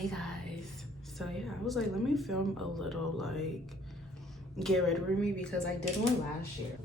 Hey guys, so yeah, I was like, let me film a little like get ready with me because I did one last year.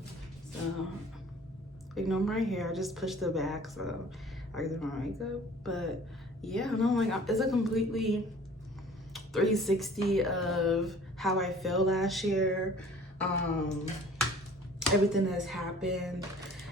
So ignore my hair, I just pushed it back so I can do my makeup. But yeah, no, like it's a completely 360 of how I feel last year, everything that's happened,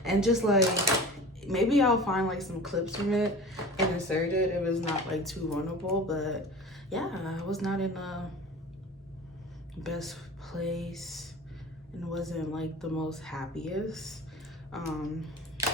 and just like maybe I'll find like some clips from it and insert it if it's not like too vulnerable. But yeah, I was not in the best place and wasn't like the most happiest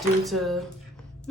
due to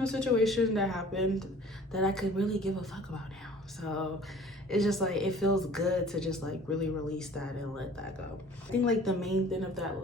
situation that happened that I could really give a fuck about now. So it's just like it feels good to just like really release that and let that go. I think like the main thing of that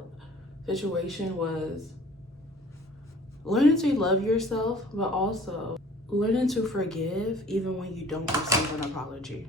situation was learning to love yourself, but also learning to forgive even when you don't receive an apology.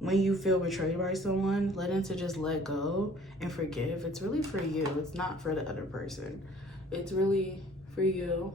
When you feel betrayed by someone, learning to just let go and forgive. It's really for you. It's not for the other person. It's really for you.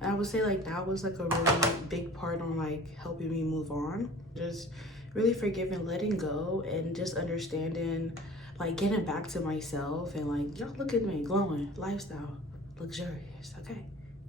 And I would say like that was like a really big part on like helping me move on. Just really forgiving, letting go, and just understanding, like getting back to myself and like, y'all look at me, glowing, lifestyle, luxurious, okay?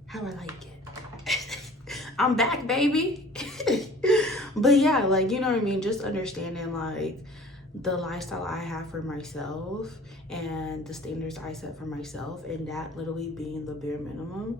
How I like it. I'm back, baby. But yeah, like, you know what I mean? Just understanding like the lifestyle I have for myself and the standards I set for myself, and that literally being the bare minimum.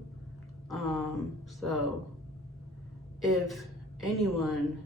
So if anyone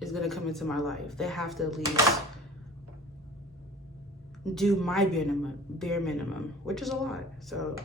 is gonna come into my life, they have to at least do my bare minimum, which is a lot. So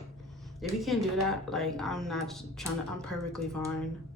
if you can't do that, like I'm perfectly fine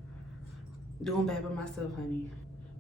doing bad by myself, honey.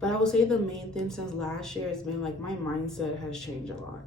But I would say the main thing since last year has been like my mindset has changed a lot.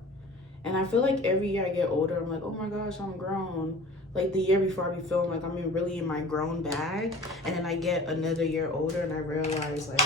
And I feel like every year I get older, I'm like, oh my gosh, I'm grown. Like the year before, I be feeling like I'm really in my grown bag. And then I get another year older and I realize like,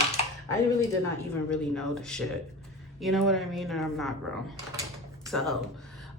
I really did not even really know the shit. You know what I mean? And I'm not grown. So,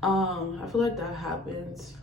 I feel like that happens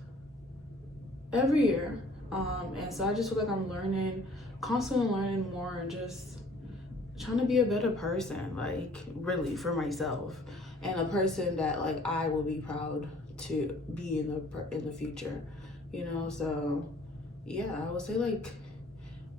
every year. And so I just feel like I'm learning, constantly learning more and just trying to be a better person, like really for myself, and a person that like I will be proud to be in the future, you know. So yeah, I would say like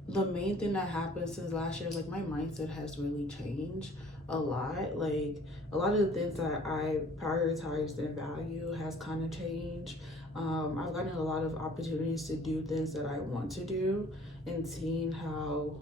the main thing that happened since last year is like my mindset has really changed a lot. Like a lot of the things that I prioritized and value has kind of changed. I've gotten a lot of opportunities to do things that I want to do, and seeing how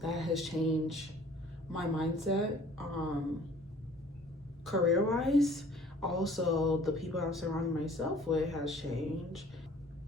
that has changed my mindset, career-wise. Also, the people I've surrounded myself with has changed.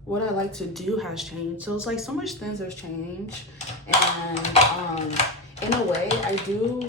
What I like to do has changed. So it's like so much things have changed. And in a way, I do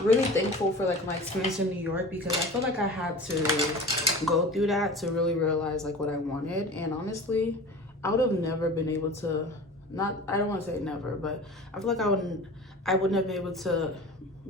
really thankful for like my experience in New York, because I feel like I had to go through that to really realize like what I wanted. And honestly, I would have never been able to, not, I don't want to say never, but I feel like I wouldn't have been able to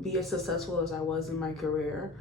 be as successful as I was in my career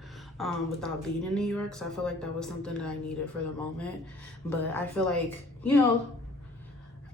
without being in New York. So I feel like that was something that I needed for the moment. But I feel like, you know,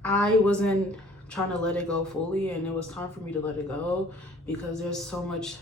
I wasn't trying to let it go fully, and it was time for me to let it go because there's so much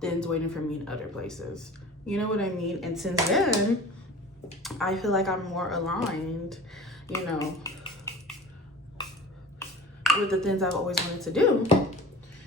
things waiting for me in other places. You know what I mean? And since then, I feel like I'm more aligned, you know, with the things I've always wanted to do,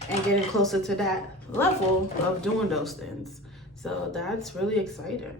and getting closer to that level of doing those things. So that's really exciting.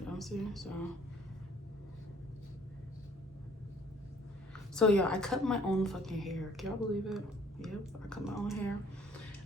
You know what I'm saying? So yeah, I cut my own fucking hair. Can y'all believe it? Yep, I cut my own hair.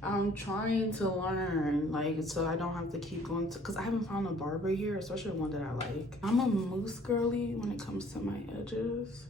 I'm trying to learn, like, so I don't have to keep going to, because I haven't found a barber here, especially one that I like. I'm a mousse girly when it comes to my edges.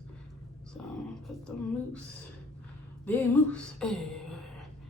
So put the mousse. Big mousse, hey.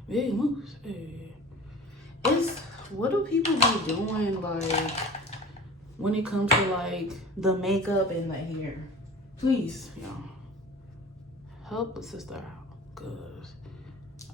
Big mousse, hey. What do people be doing, like, when it comes to, like, the makeup and the hair? Please, y'all, help a sister out, because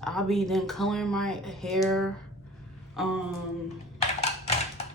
I'll be then coloring my hair, and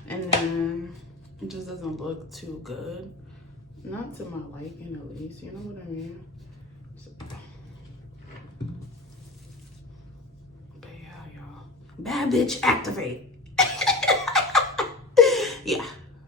then it just doesn't look too good. Not to my liking, at least, you know what I mean? So, Bad bitch activate. Yeah,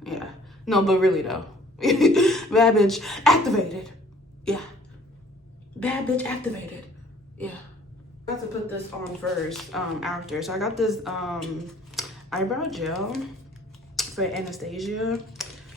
yeah. No, but really though. Bad bitch activated. Yeah. Bad bitch activated. Yeah. I got to put this on first, after. So I got this eyebrow gel for Anastasia.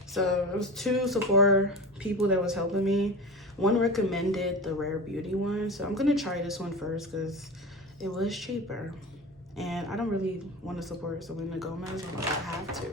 So it was 2 Sephora people that was helping me. One recommended the Rare Beauty one. So I'm gonna try this one first because it was cheaper. And I don't really want to support Selena Gomez unless I have to.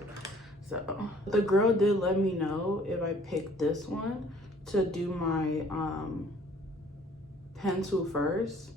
So the girl did let me know if I picked this one to do my pencil first.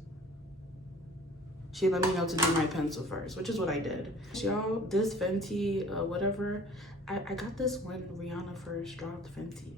She let me know to do my pencil first, which is what I did. Y'all, this Fenty, whatever, I got this when Rihanna first dropped Fenty.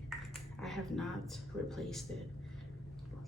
I have not replaced it.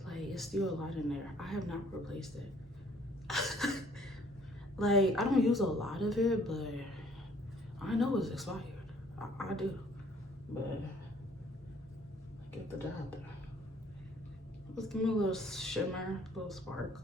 Like, it's still a lot in there. I have not replaced it. Like, I don't use a lot of it, but I know it's expired. I do. But I get the job done. Just give me a little shimmer, a little spark.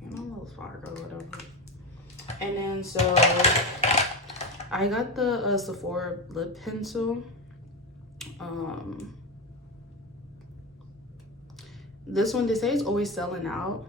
You know, a little spark or whatever. And then, so, I got the Sephora lip pencil. This one, they say it's always selling out.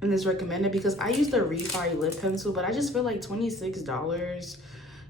And it's recommended because I used the Refi lip pencil, but I just feel like $26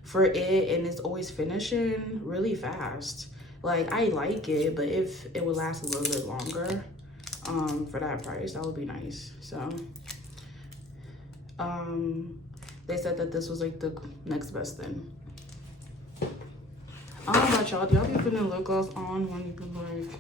for it, and it's always finishing really fast. Like, I like it, but if it would last a little bit longer, for that price, that would be nice. So, they said that this was like the next best thing. I don't know about y'all. Do y'all be putting lip gloss on when you can, like,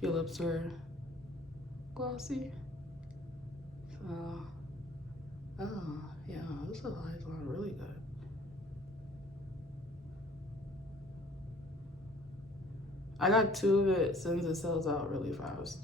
your lips are glossy? Oh, yeah, this is really good. I got 2 of it since it sells out really fast.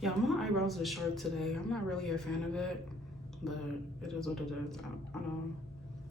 Yeah, my eyebrows are sharp today. I'm not really a fan of it, but it is what it is. I know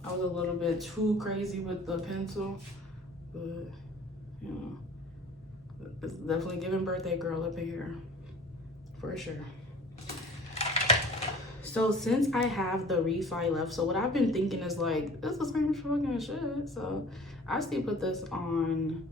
I was a little bit too crazy with the pencil, but you know, it's definitely giving birthday girl up in here, for sure. So since I have the Refi left, so what I've been thinking is like, it's the same fucking shit. So I still put this on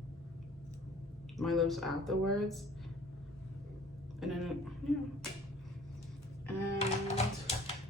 my lips afterwards. And then, yeah. And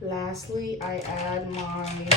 lastly, I add my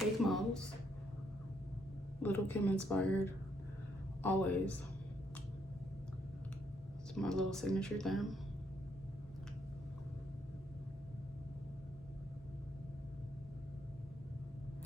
fake moles. Little Kim inspired, always. It's my little signature thing.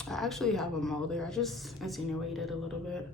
I actually have a mole there. I just insinuated a little bit.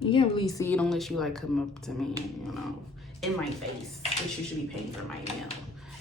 You can't really see it unless you like come up to me, you know, in my face, which you should be paying for my meal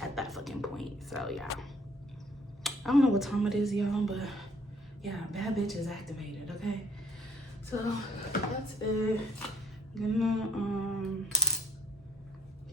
at that fucking point. So yeah, I don't know what time it is, y'all, but yeah, bad bitch is activated. Okay, so that's it. I'm gonna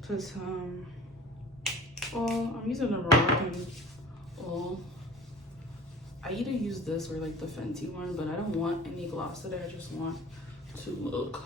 put some oil. I'm using the Moroccan oil. I either use this or like the Fenty one, but I don't want any gloss today. I just want to look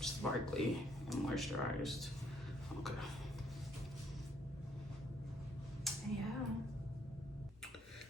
sparkly and moisturized. Okay. Yeah.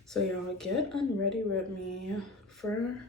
So y'all, get unready with me for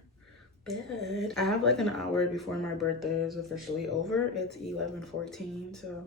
bed. I have like an hour before my birthday is officially over. It's 11:14, so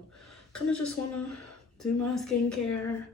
kind of just want to do my skincare,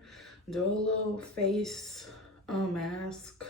do a little face mask,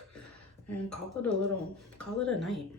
and call it a night.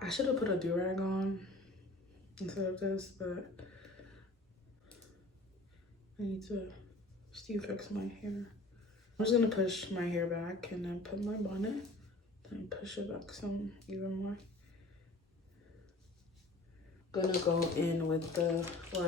I should have put a do-rag on instead of this, but I need to still fix my hair. I'm just gonna push my hair back and then put my bonnet, then push it back some even more. Gonna go in with the La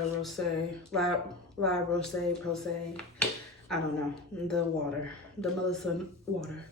Roche-Posay, I don't know, the water, the Melissa water.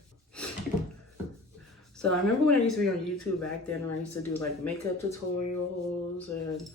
So I remember when I used to be on YouTube back then, and I used to do like makeup tutorials and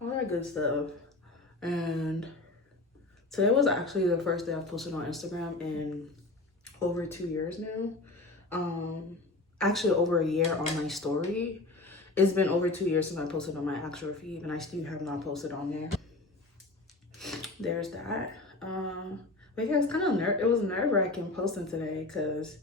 all that good stuff. And today was actually the first day I posted on Instagram in over 2 years now. actually over a year on my story. It's been over 2 years since I posted on my actual feed, and I still have not posted on there. There's that. But yeah, it's kind of it was nerve-wracking posting today because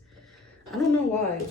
I don't know why.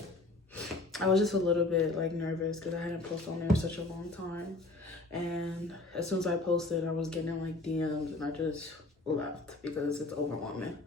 I was just a little bit like nervous because I hadn't posted on there in such a long time. And as soon as I posted, I was getting like DMs, and I just left because it's overwhelming.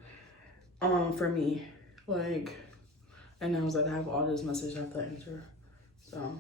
For me, like, and I was like, I have all this message I have to answer. So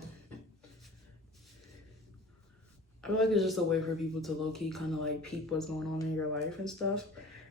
I feel like it's just a way for people to low-key kind of like peep what's going on in your life and stuff.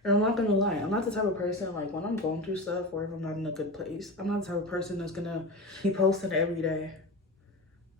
And I'm not gonna lie, I'm not the type of person, like when I'm going through stuff or if I'm not in a good place, I'm not the type of person that's gonna be posting every day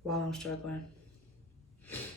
while I'm struggling.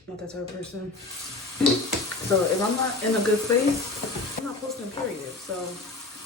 Not that type of person. So if I'm not in a good space, I'm not posting, period. So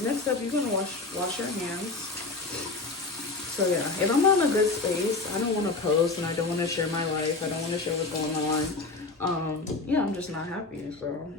next up, you're gonna wash your hands. So yeah, if I'm not in a good space, I don't want to post and I don't want to share my life. I don't want to share what's going on. Yeah, I'm just not happy. So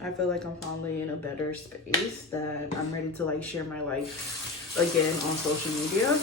I feel like I'm finally in a better space that I'm ready to like share my life again on social media.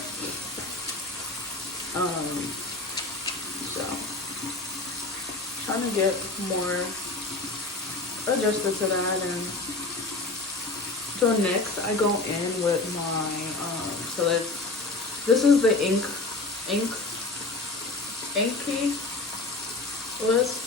So trying to get more adjusted to that. And so next I go in with my this is the Inky list,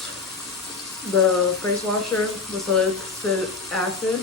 the face washer with salicylic acid.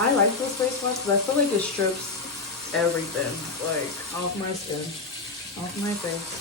I like this face wash because I feel like it strips everything like off my skin, off my face.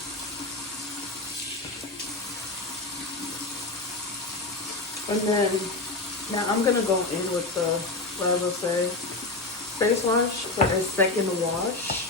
And then now I'm gonna go in with the, what I will say, face wash for a second wash.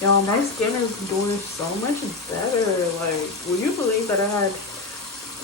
Y'all, my skin is doing so much better. Like, would you believe that I had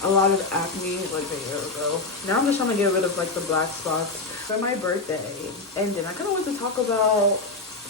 a lot of acne like a year ago? Now I'm just trying to get rid of like the black spots for my birthday. And then I kind of want to talk about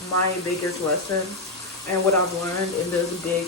my biggest lesson and what I've learned in this big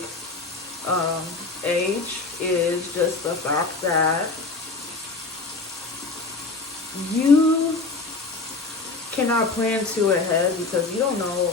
age is just the fact that you cannot plan too ahead because you don't know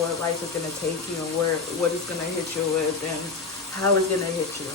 what life is going to take you and what it's going to hit you with and how it's going to hit you.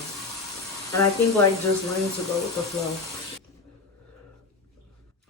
And I think like just learning to go with the flow.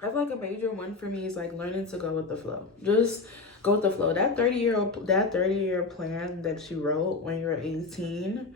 I feel like a major one for me is like learning to go with the flow. Just go with the flow. That 30-year plan that you wrote when you were 18,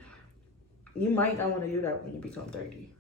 you might not want to do that when you become 30.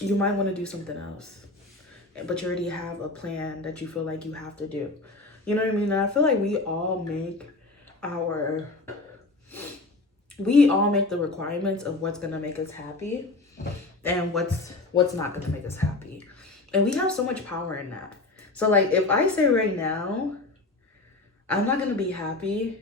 You might want to do something else, but you already have a plan that you feel like you have to do. You know what I mean? And I feel like we all make the requirements of what's gonna make us happy and what's not gonna make us happy. And we have so much power in that. So like if I say right now, I'm not gonna be happy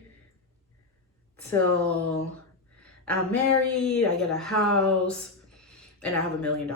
till I'm married, I get a house, and I have $1 million.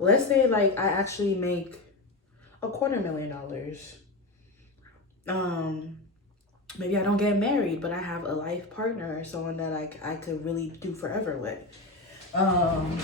Let's say like I actually make $250,000. Maybe I don't get married, but I have a life partner or someone that I could really do forever with. And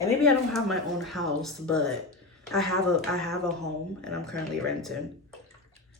maybe I don't have my own house, but I have a home and I'm currently renting.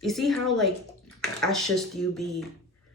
You see how like I should still be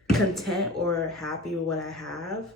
content or happy with what I have?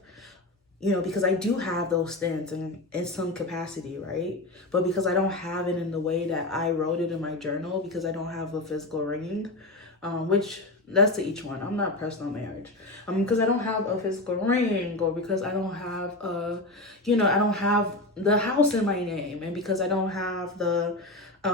You know, because I do have those things in some capacity, right? But because I don't have it in the way that I wrote it in my journal, because I don't have a physical ring, which that's to each one. I'm not pressed on marriage. Because I don't have a physical ring, or because I don't have I don't have the house in my name, and because I don't have the I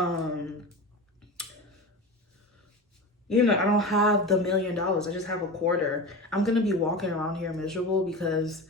don't have the $1 million. I just have a quarter. I'm gonna be walking around here miserable because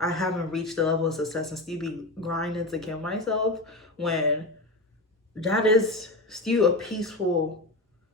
I haven't reached the level of success and still be grinding to kill myself, when that is still a peaceful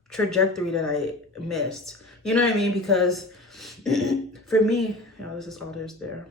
trajectory that I missed. You know what I mean? Because for me, this is all there's there.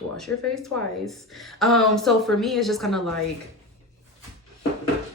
Wash your face twice. So for me, it's just kind of like,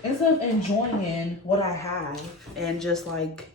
instead of enjoying what I have and just like,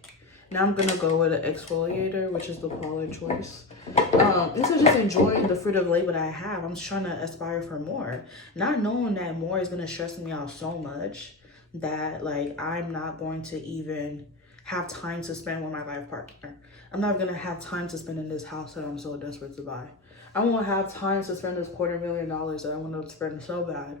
now I'm gonna go with an exfoliator, which is the Polar Choice. Instead of just enjoying the fruit of labor that I have, I'm just trying to aspire for more. Not knowing that more is gonna stress me out so much that like I'm not going to even have time to spend with my life partner. I'm not gonna have time to spend in this house that I'm so desperate to buy. I won't have time to spend this $250,000 that I want to spend so bad.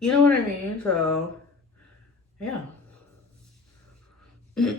You know what I mean? So yeah. Yeah.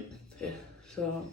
So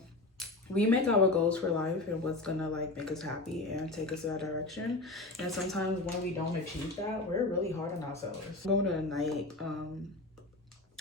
we make our goals for life and what's gonna like make us happy and take us in that direction. And sometimes when we don't achieve that, we're really hard on ourselves. I'm going to a night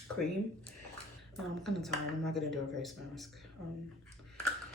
cream. I'm kind of tired. I'm not gonna do a face mask.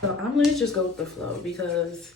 So I'm gonna just go with the flow because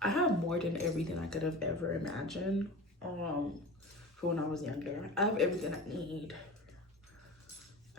I have more than everything I could have ever imagined for when I was younger. I have everything I need.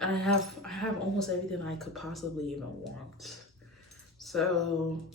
I have almost everything I could possibly even want. So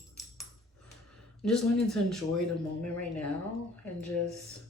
I'm just learning to enjoy the moment right now and just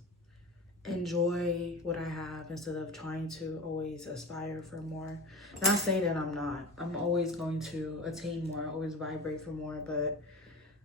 enjoy what I have instead of trying to always aspire for more. Not saying that I'm not. I'm always going to attain more, always vibrate for more, but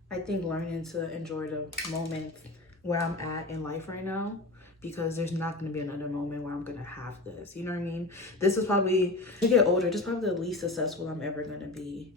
I think learning to enjoy the moment where I'm at in life right now, because there's not going to be another moment where I'm going to have this. You know what I mean? This is probably, to get older, this is probably the least successful I'm ever going to be.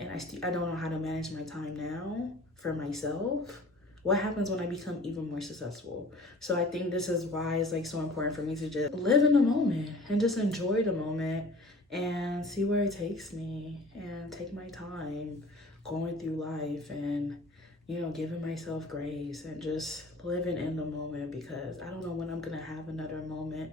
And I don't know how to manage my time now for myself. What happens when I become even more successful? So I think this is why it's like so important for me to just live in the moment and just enjoy the moment and see where it takes me and take my time going through life and, you know, giving myself grace and just living in the moment, because I don't know when I'm gonna have another moment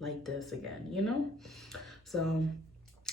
like this again, you know? So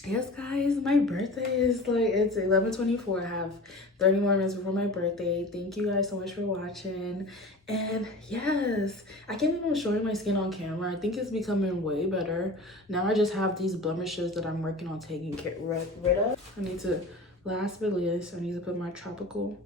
yes, guys, my birthday is like, it's 11:24. I have 30 more minutes before my birthday. Thank you guys so much for watching. And yes, I can't even show you my skin on camera. I think it's becoming way better. Now I just have these blemishes that I'm working on taking rid of. I need to, last but least, I need to put my tropical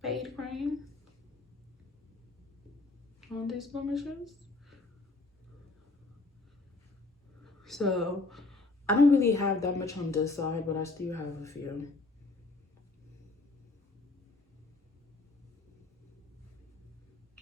fade cream on these blemishes. So I don't really have that much on this side, but I still have a few.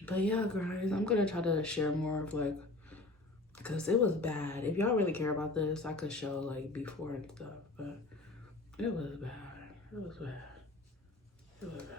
But yeah, guys, I'm gonna try to share more of like, because it was bad. If y'all really care about this, I could show like before and stuff, but it was bad. It was bad. It was bad.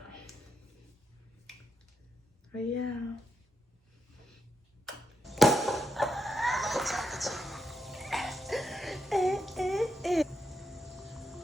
But yeah.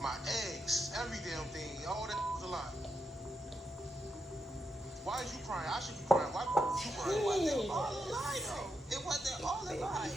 My eggs, every damn thing, all that was a lie. Why is you crying? I should be crying. Why are you crying? It wasn't all a lie, though. It wasn't all a lie.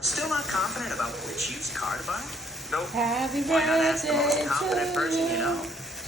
Still not confident about which used car to buy? Nope. Happy Why not ask the most birthday confident to person you you. know?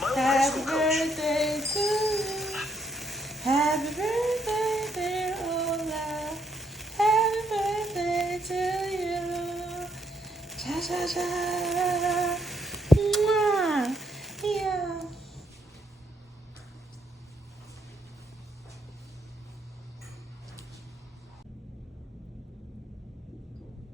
My old high Happy school coach. birthday to you. Happy birthday, dear Ola. Happy birthday to you. Cha cha cha.